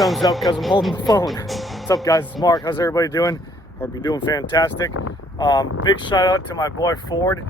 thumbs up because I'm holding the phone. What's up, guys? It's Mark. How's everybody doing? Hope you're doing fantastic. Big shout out to my boy Ford.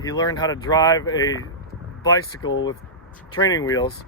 He learned how to drive a bicycle with training wheels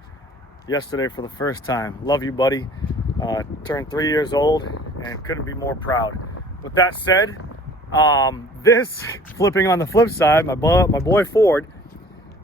yesterday for the first time. Love you, buddy. Turned 3 years old and couldn't be more proud. With that said, this flipping on the flip side, my boy Ford,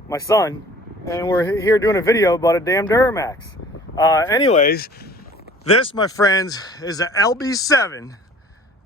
my son, and we're here doing a video about a damn Duramax. Anyways, this, my friends, is a LB7.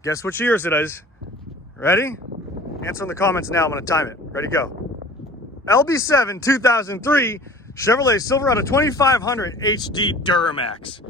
Guess which years it is? Ready? Answer in the comments now. I'm gonna time it. Ready, go. LB7 2003 Chevrolet Silverado 2500 HD Duramax.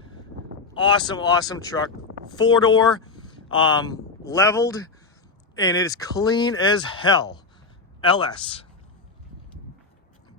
Awesome truck. 4-door, leveled, and it is clean as hell. LS.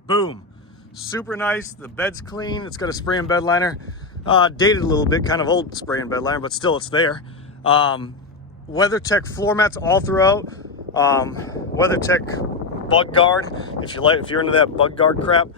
Boom. Super nice. The bed's clean. It's got a spray and bed liner. Dated a little bit, kind of old spray and bed liner, but still it's there. WeatherTech floor mats all throughout. WeatherTech bug guard, if you're into that bug guard crap.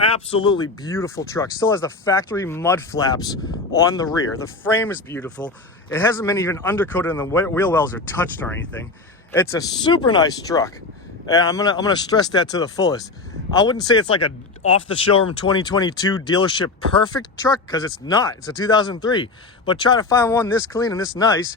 Absolutely beautiful truck. Still has the factory mud flaps on the rear. The frame is beautiful. It hasn't been even undercoated and the wheel wells are touched or anything. It's a super nice truck. And I'm gonna stress that to the fullest. I wouldn't say it's like a off the showroom 2022 dealership perfect truck, because it's not. It's a 2003. But try to find one this clean and this nice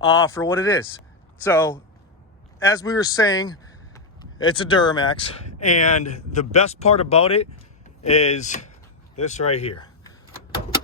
for what it is. So, as we were saying, it's a Duramax, and the best part about it is this right here.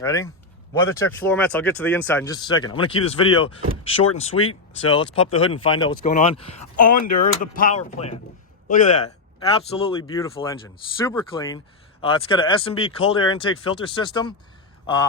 Ready? WeatherTech floor mats. I'll get to the inside in just a second. I'm gonna keep this video short and sweet, so let's pop the hood and find out what's going on under the power plant. Look at that. Absolutely beautiful engine. Super clean. It's got a S&B cold air intake filter system.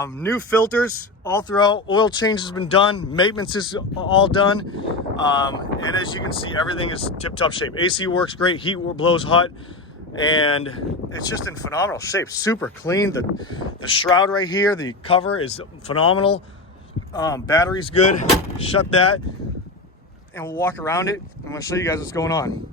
New filters all throughout. Oil change has been done. Maintenance is all done. And as you can see, everything is tip-top shape. AC works great. Heat blows hot. And it's just in phenomenal shape. Super clean. The shroud right here, the cover is phenomenal. Battery's good. Shut that. And we'll walk around it. I'm going to show you guys what's going on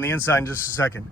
the inside in just a second.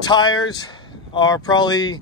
Tires are probably,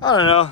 I don't know,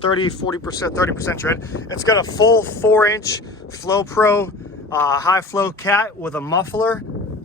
30% tread. It's got a full 4-inch Flow Pro high flow cat with a muffler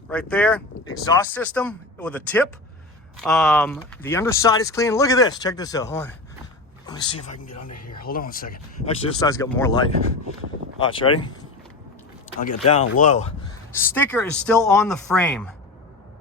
right there. Exhaust system with a tip. The underside is clean. Look at this. Check this out. Hold on. Let me see if I can get under here. Hold on one second. Actually, this side's got more light. Watch, ready? I'll get down low. Sticker is still on the frame.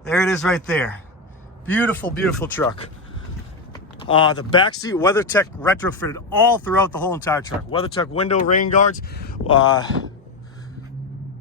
There it is right there. Beautiful truck. The back seat, WeatherTech retrofitted all throughout the whole entire truck. WeatherTech window rain guards,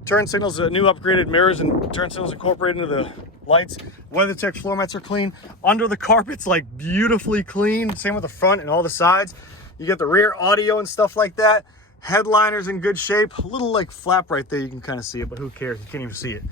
turn signals, new upgraded mirrors and turn signals incorporated into the lights. WeatherTech floor mats are clean. Under the carpet's like beautifully clean. Same with the front and all the sides. You get the rear audio and stuff like that. Headliner's in good shape. A little like flap right there. You can kind of see it, but who cares? You can't even see it.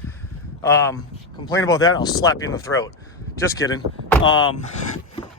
Complain about that, I'll slap you in the throat. Just kidding.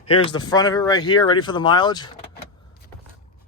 Here's the front of it right here. Ready for the mileage?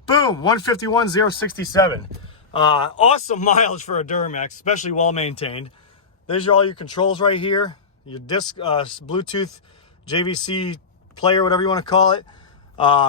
Boom, 151,067. Awesome mileage for a Duramax, especially well maintained. There's all your controls right here. Your disc, Bluetooth, JVC player, whatever you want to call it.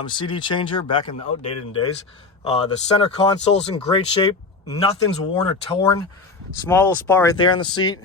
CD changer, back in the outdated days. The center console's in great shape. Nothing's worn or torn. Small little spot right there in the seat.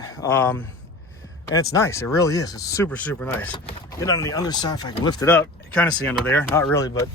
And it's nice. It really is. It's super nice. Get on the underside if I can lift it up. You kind of see under there. Not really, but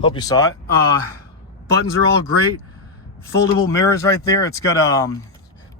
hope you saw it. Buttons are all great. Foldable mirrors right there. It's got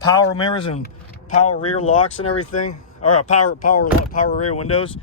power mirrors and power rear locks and everything. Or power rear windows.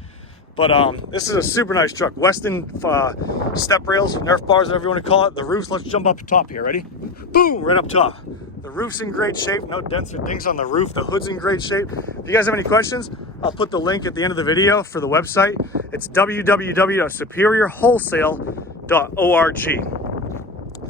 But this is a super nice truck. Westin step rails, Nerf bars, whatever you want to call it. The roofs, let's jump up top here. Ready? Boom, right up top. The roof's in great shape. No dents or dings on the roof. The hood's in great shape. If you guys have any questions, I'll put the link at the end of the video for the website. It's www.superiorwholesale.org.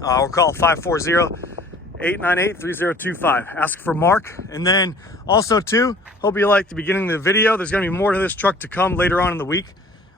Or call 540-898-3025. Ask for Mark. And then also too, hope you liked the beginning of the video. There's going to be more to this truck to come later on in the week.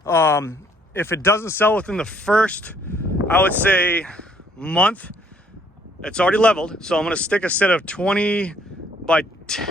If it doesn't sell within the first, I would say, month, it's already leveled. So I'm going to stick a set of 20 by 10,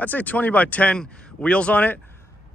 I'd say 20 by 10 wheels on it.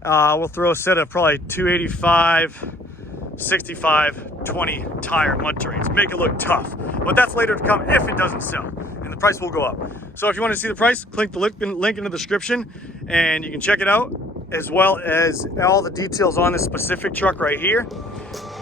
We'll throw a set of probably 285 65, 20 tire mud terrains. Make it look tough. But that's later to come if it doesn't sell, and the price will go up. So if you want to see the price, click the link in the description and you can check it out, as well as all the details on this specific truck right here.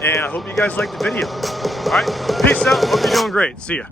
And I hope you guys liked the video. All right, peace out. Hope you're doing great. See ya.